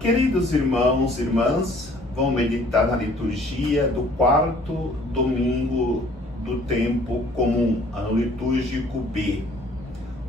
Queridos irmãos e irmãs, vamos meditar na liturgia do quarto domingo do tempo comum, ano litúrgico B.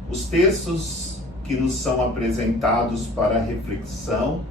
Os textos que nos são apresentados para reflexão,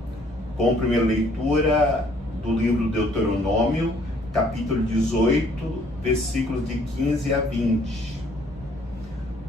com primeira leitura do livro Deuteronômio, capítulo 18, versículos de 15 a 20.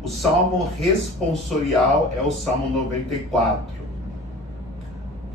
O salmo responsorial é o Salmo 94.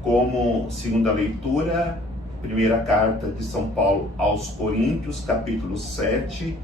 Como segunda leitura, primeira carta de São Paulo aos Coríntios, capítulo 7,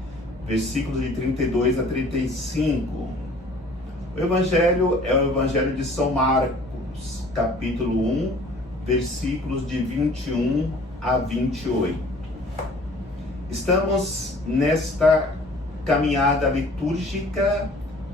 versículos de 32 a 35. O evangelho é o evangelho de São Marcos, capítulo 1, versículos de 21 a 28. Estamos nesta caminhada litúrgica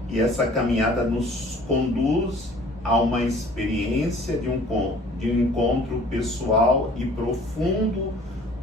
e essa caminhada nos conduz a uma experiência de um encontro pessoal e profundo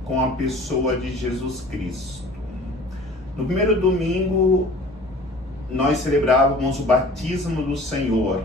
com a pessoa de Jesus Cristo. No primeiro domingo, nós celebrávamos o batismo do Senhor.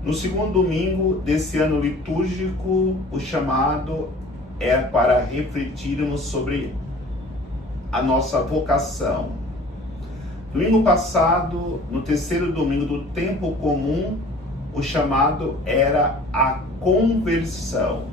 No segundo domingo desse ano litúrgico, o chamado é para refletirmos sobre a nossa vocação. Domingo passado, no terceiro domingo do tempo comum, o chamado era a conversão.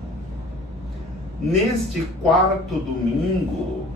Neste quarto domingo,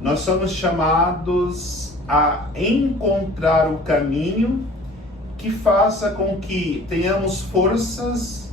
nós somos chamados a encontrar o caminho que faça com que tenhamos forças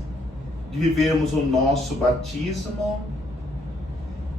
de vivermos o nosso batismo,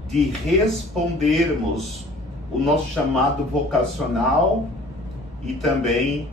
de respondermos o nosso chamado vocacional e também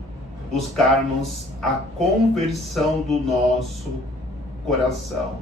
buscarmos a conversão do nosso coração.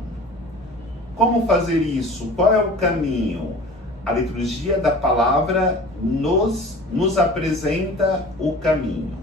Como fazer isso? Qual é o caminho? A liturgia da palavra nos apresenta o caminho.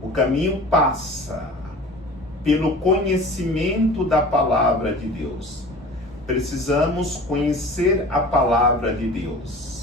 O caminho passa pelo conhecimento da palavra de Deus. Precisamos conhecer a palavra de Deus.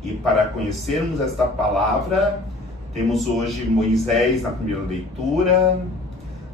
E para conhecermos esta palavra, temos hoje Moisés na primeira leitura,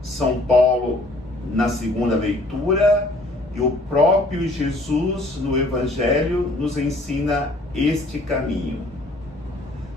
São Paulo na segunda leitura, e o próprio Jesus no Evangelho nos ensina este caminho.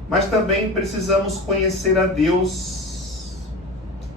Mas também precisamos conhecer a Deus.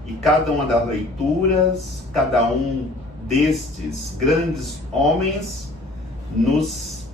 E cada uma das leituras, cada um destes grandes homens nos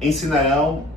ensinarão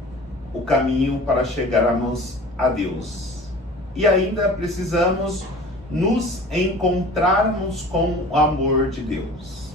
o caminho para chegarmos a Deus. E ainda precisamos nos encontrarmos com o amor de Deus.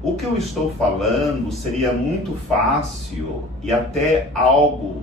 O que eu estou falando seria muito fácil e até algo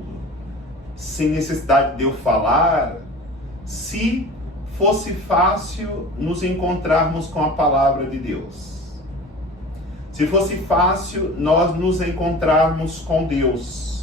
sem necessidade de eu falar, se fosse fácil nos encontrarmos com a palavra de Deus. Se fosse fácil nós nos encontrarmos com Deus.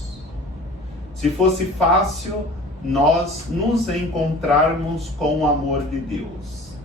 Se fosse fácil nós nos encontrarmos com o amor de Deus.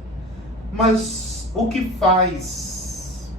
Mas o que faz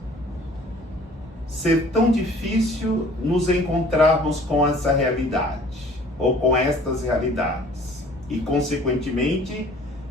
ser tão difícil nos encontrarmos com essa realidade, ou com estas realidades? E, consequentemente,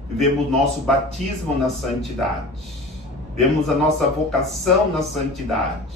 vemos nosso batismo na santidade, vemos a nossa vocação na santidade,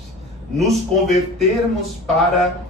nos convertermos para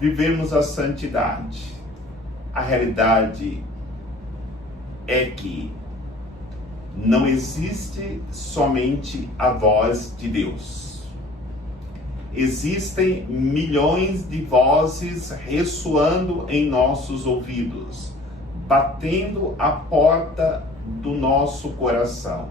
vivermos a santidade. A realidade é que não existe somente a voz de Deus. Existem milhões de vozes ressoando em nossos ouvidos, batendo a porta do nosso coração.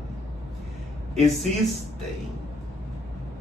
Existem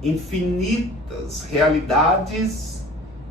infinitas realidades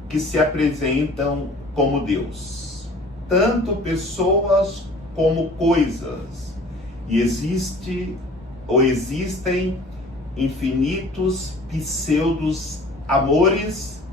que se apresentam como Deus, tanto pessoas como coisas, e existem infinitos pseudos amores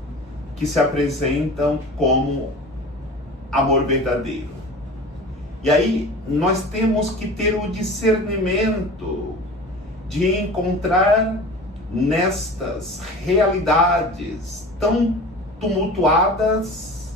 que se apresentam como amor verdadeiro. E aí nós temos que ter o discernimento de encontrar nestas realidades tão tumultuadas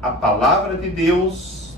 a palavra de Deus,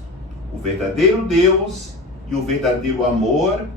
o verdadeiro Deus e o verdadeiro amor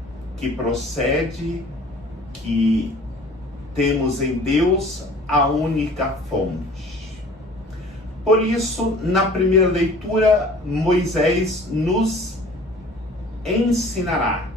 que procede, que temos em Deus a única fonte. Por isso, na primeira leitura, Moisés nos ensinará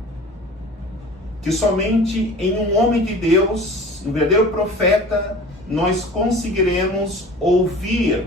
que somente em um homem de Deus, um verdadeiro profeta, nós conseguiremos ouvir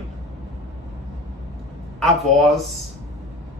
a voz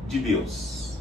de Deus.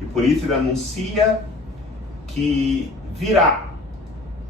E por isso ele anuncia que virá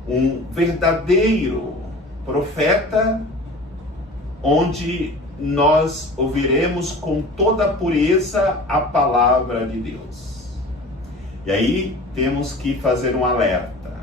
um verdadeiro profeta, onde nós ouviremos com toda a pureza a palavra de Deus. E aí temos que fazer um alerta,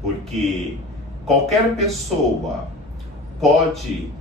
porque qualquer pessoa pode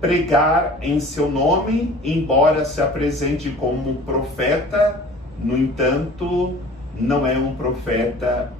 pregar em seu nome, embora se apresente como profeta, no entanto, não é um profeta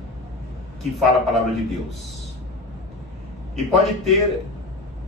que fala a palavra de Deus. E pode ter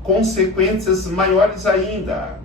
consequências maiores ainda,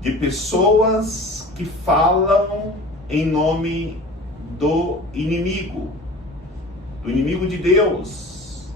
de pessoas que falam em nome do inimigo de Deus.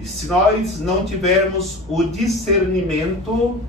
E se nós não tivermos o discernimento,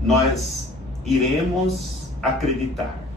nós iremos acreditar.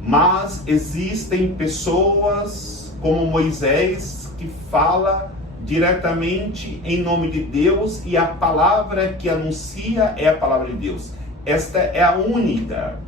Mas existem pessoas como Moisés que fala diretamente em nome de Deus, e a palavra que anuncia é a palavra de Deus. Esta é a única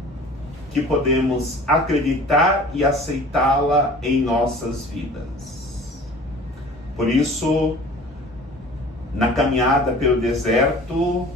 que podemos acreditar e aceitá-la em nossas vidas. Por isso, na caminhada pelo deserto,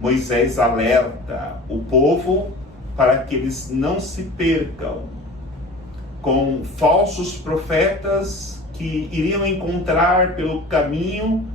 Moisés alerta o povo para que eles não se percam com falsos profetas que iriam encontrar pelo caminho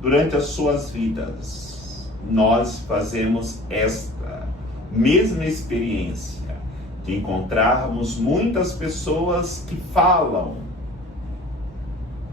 durante as suas vidas. Nós fazemos esta mesma experiência de encontrarmos muitas pessoas que falam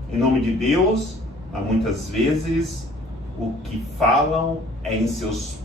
em nome de Deus, mas muitas vezes o que falam é em seus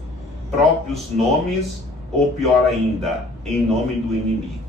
próprios nomes, ou pior ainda, em nome do inimigo.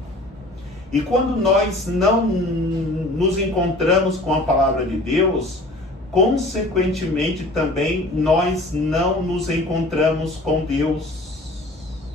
E quando nós não nos encontramos com a palavra de Deus, consequentemente também nós não nos encontramos com Deus.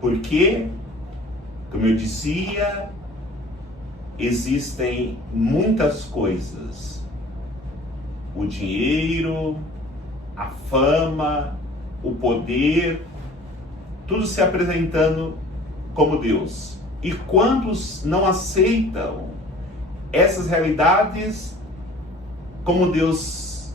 Porque, como eu dizia, existem muitas coisas. O dinheiro, a fama, o poder, tudo se apresentando como Deus. E quantos não aceitam essas realidades como Deus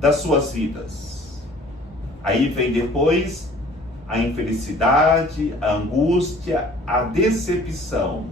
das suas vidas? Aí vem depois a infelicidade, a angústia, a decepção.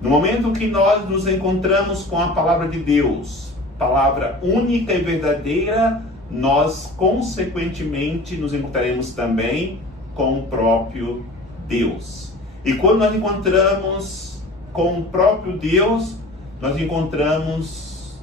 No momento que nós nos encontramos com a palavra de Deus, palavra única e verdadeira, nós consequentemente nos encontraremos também com o próprio Deus. E quando nós encontramos com o próprio Deus, nós encontramos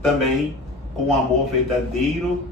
também com o amor verdadeiro,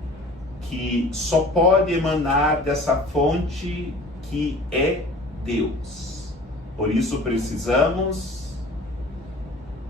que só pode emanar dessa fonte que é Deus. Por isso precisamos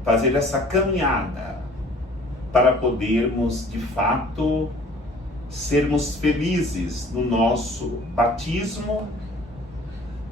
fazer essa caminhada para podermos, de fato, sermos felizes no nosso batismo,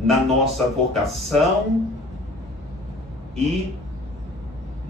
na nossa vocação e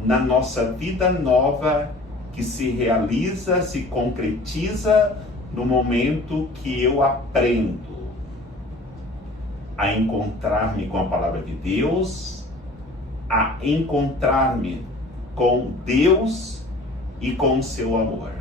na nossa vida nova que se realiza, se concretiza no momento que eu aprendo a encontrar-me com a palavra de Deus, a encontrar-me com Deus e com o seu amor.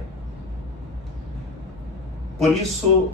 Por isso,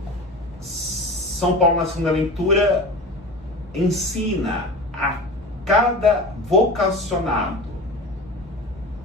São Paulo, na segunda leitura, ensina a cada vocacionado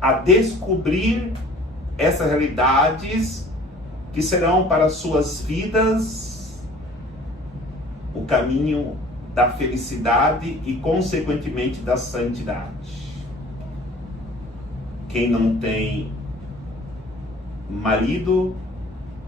a descobrir essas realidades que serão para suas vidas o caminho da felicidade e, consequentemente, da santidade. Quem não tem marido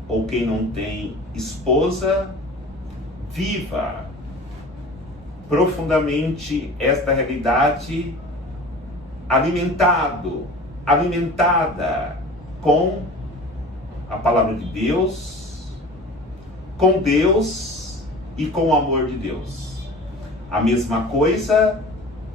ou quem não tem esposa, viva profundamente esta realidade, alimentada com a palavra de Deus, com Deus e com o amor de Deus. A mesma coisa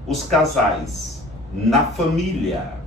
os casais, na família.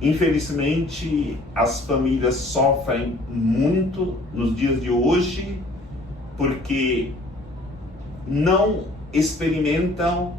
Infelizmente, as famílias sofrem muito nos dias de hoje porque não experimentam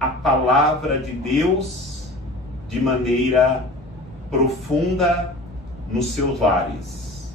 a palavra de Deus de maneira profunda nos seus lares.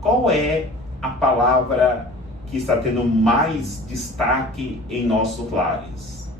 Qual é a palavra que está tendo mais destaque em nossos lares?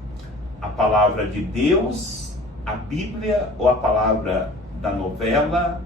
A palavra de Deus, a Bíblia, ou a palavra da novela,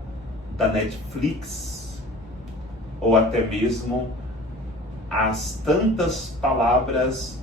da Netflix, ou até mesmo as tantas palavras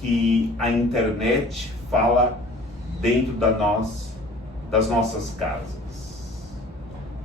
que a internet fala dentro das nossas casas?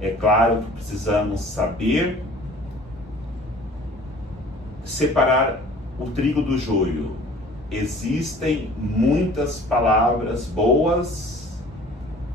É claro que precisamos saber separar o trigo do joio. Existem muitas palavras boas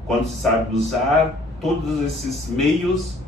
quando se sabe usar todos esses meios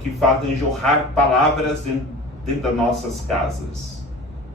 que fazem jorrar palavras dentro das nossas casas.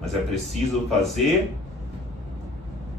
Mas é preciso fazer,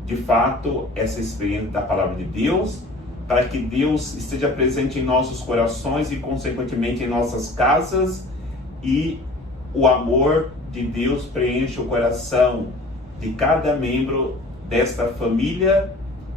de fato, essa experiência da palavra de Deus, para que Deus esteja presente em nossos corações e, consequentemente, em nossas casas, e o amor de Deus preenche o coração de cada membro desta família,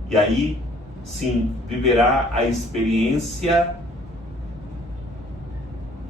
e aí, sim, viverá a experiência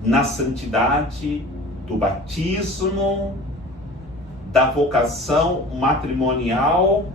na santidade do batismo, da vocação matrimonial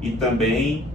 e também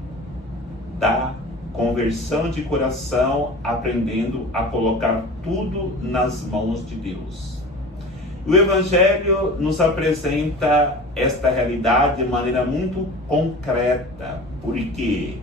da conversão de coração, aprendendo a colocar tudo nas mãos de Deus. O Evangelho nos apresenta esta realidade de maneira muito concreta. Por quê?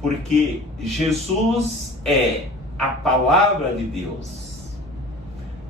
Porque Jesus é a palavra de Deus.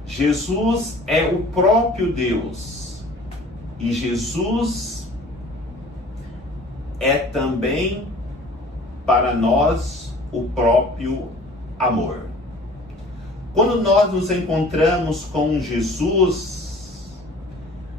Jesus é o próprio Deus. E Jesus é também para nós o próprio amor. Quando nós nos encontramos com Jesus,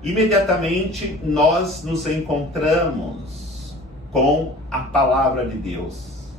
imediatamente nós nos encontramos com a palavra de Deus.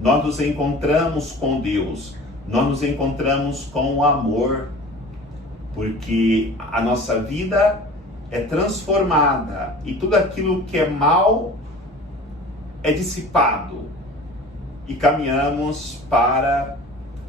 Nós nos encontramos com Deus. Nós nos encontramos com o amor. Porque a nossa vida é transformada e tudo aquilo que é mal é dissipado. E caminhamos para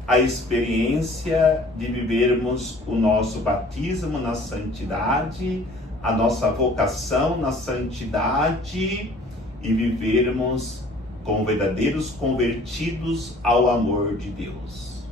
a experiência de vivermos o nosso batismo na santidade, a nossa vocação na santidade e vivermos como verdadeiros convertidos ao amor de Deus.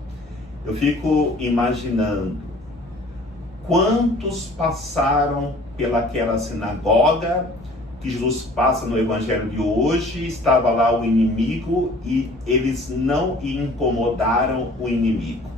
Eu fico imaginando quantos passaram pelaquela sinagoga que Jesus passa no Evangelho de hoje. Estava lá o inimigo e eles não incomodaram o inimigo.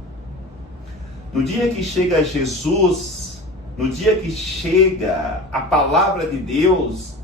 No dia que chega Jesus, no dia que chega a palavra de Deus,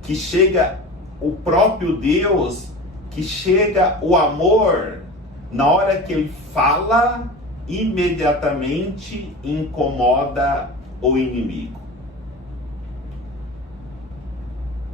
que chega o próprio Deus, que chega o amor, na hora que ele fala, imediatamente incomoda o inimigo.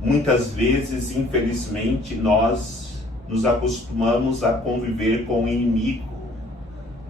Muitas vezes, infelizmente, nós nos acostumamos a conviver com o inimigo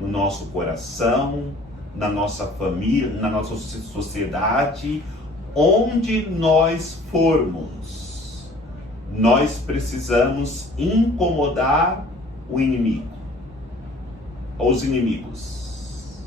no nosso coração, na nossa família, na nossa sociedade, onde nós formos. Nós precisamos incomodar o inimigo, ou os inimigos.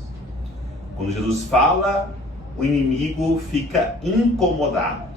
Quando Jesus fala, o inimigo fica incomodado.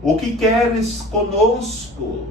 O que queres conosco,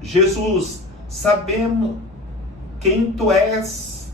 Jesus? Sabemos quem tu és.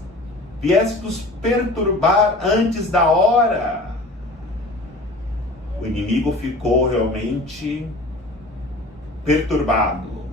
Vieste nos perturbar antes da hora. O inimigo ficou realmente perturbado.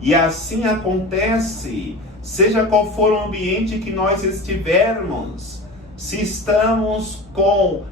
E assim acontece, seja qual for o ambiente que nós estivermos, se estamos com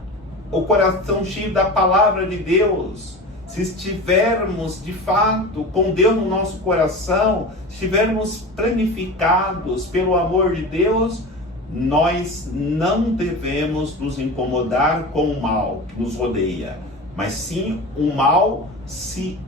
o coração cheio da palavra de Deus, se estivermos de fato com Deus no nosso coração, estivermos planificados pelo amor de Deus, nós não devemos nos incomodar com o mal que nos rodeia, mas sim o mal se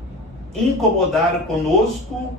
incomodar conosco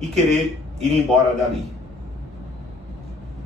e querer ir embora dali.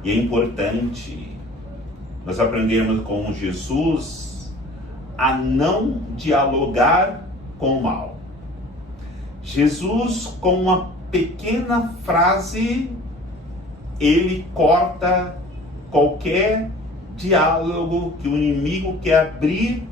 E é importante nós aprendermos com Jesus a não dialogar com o mal. Jesus, com uma pequena frase, ele corta qualquer diálogo que o inimigo quer abrir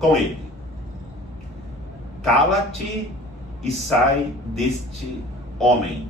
com ele. Cala-te e sai deste homem.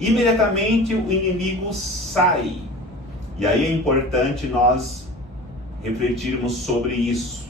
Imediatamente o inimigo sai. E aí é importante nós refletirmos sobre isso.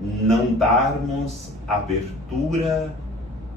Não darmos abertura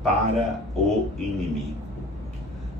para o inimigo.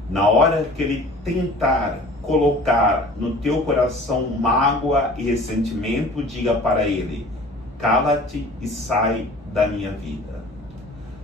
Na hora que ele tentar colocar no teu coração mágoa e ressentimento, diga para ele: cala-te e sai da minha vida.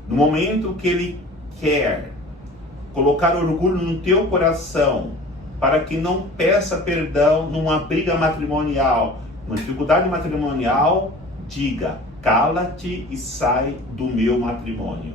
No momento que ele quer colocar orgulho no teu coração, para que não peça perdão numa briga matrimonial, numa dificuldade matrimonial, diga: cala-te e sai do meu matrimônio.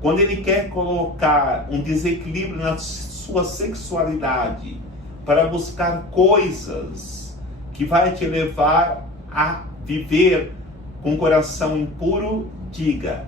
Quando ele quer colocar um desequilíbrio na sua sexualidade, para buscar coisas que vai te levar a viver com o coração impuro, diga: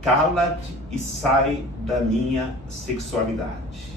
cala-te e sai da minha sexualidade.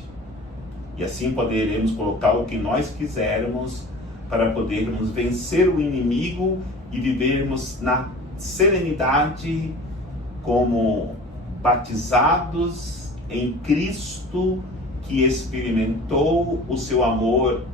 E assim poderemos colocar o que nós quisermos para podermos vencer o inimigo e vivermos na serenidade como batizados em Cristo, que experimentou o seu amor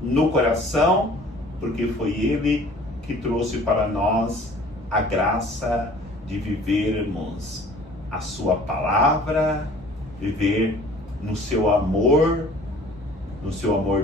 no coração, porque foi Ele que trouxe para nós a graça de vivermos a sua palavra, viver no seu amor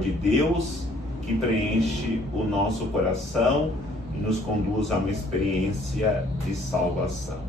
de Deus, que preenche o nosso coração e nos conduz a uma experiência de salvação.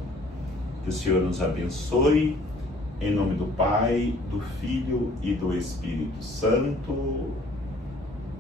Que o Senhor nos abençoe, em nome do Pai, do Filho e do Espírito Santo.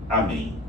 Amém.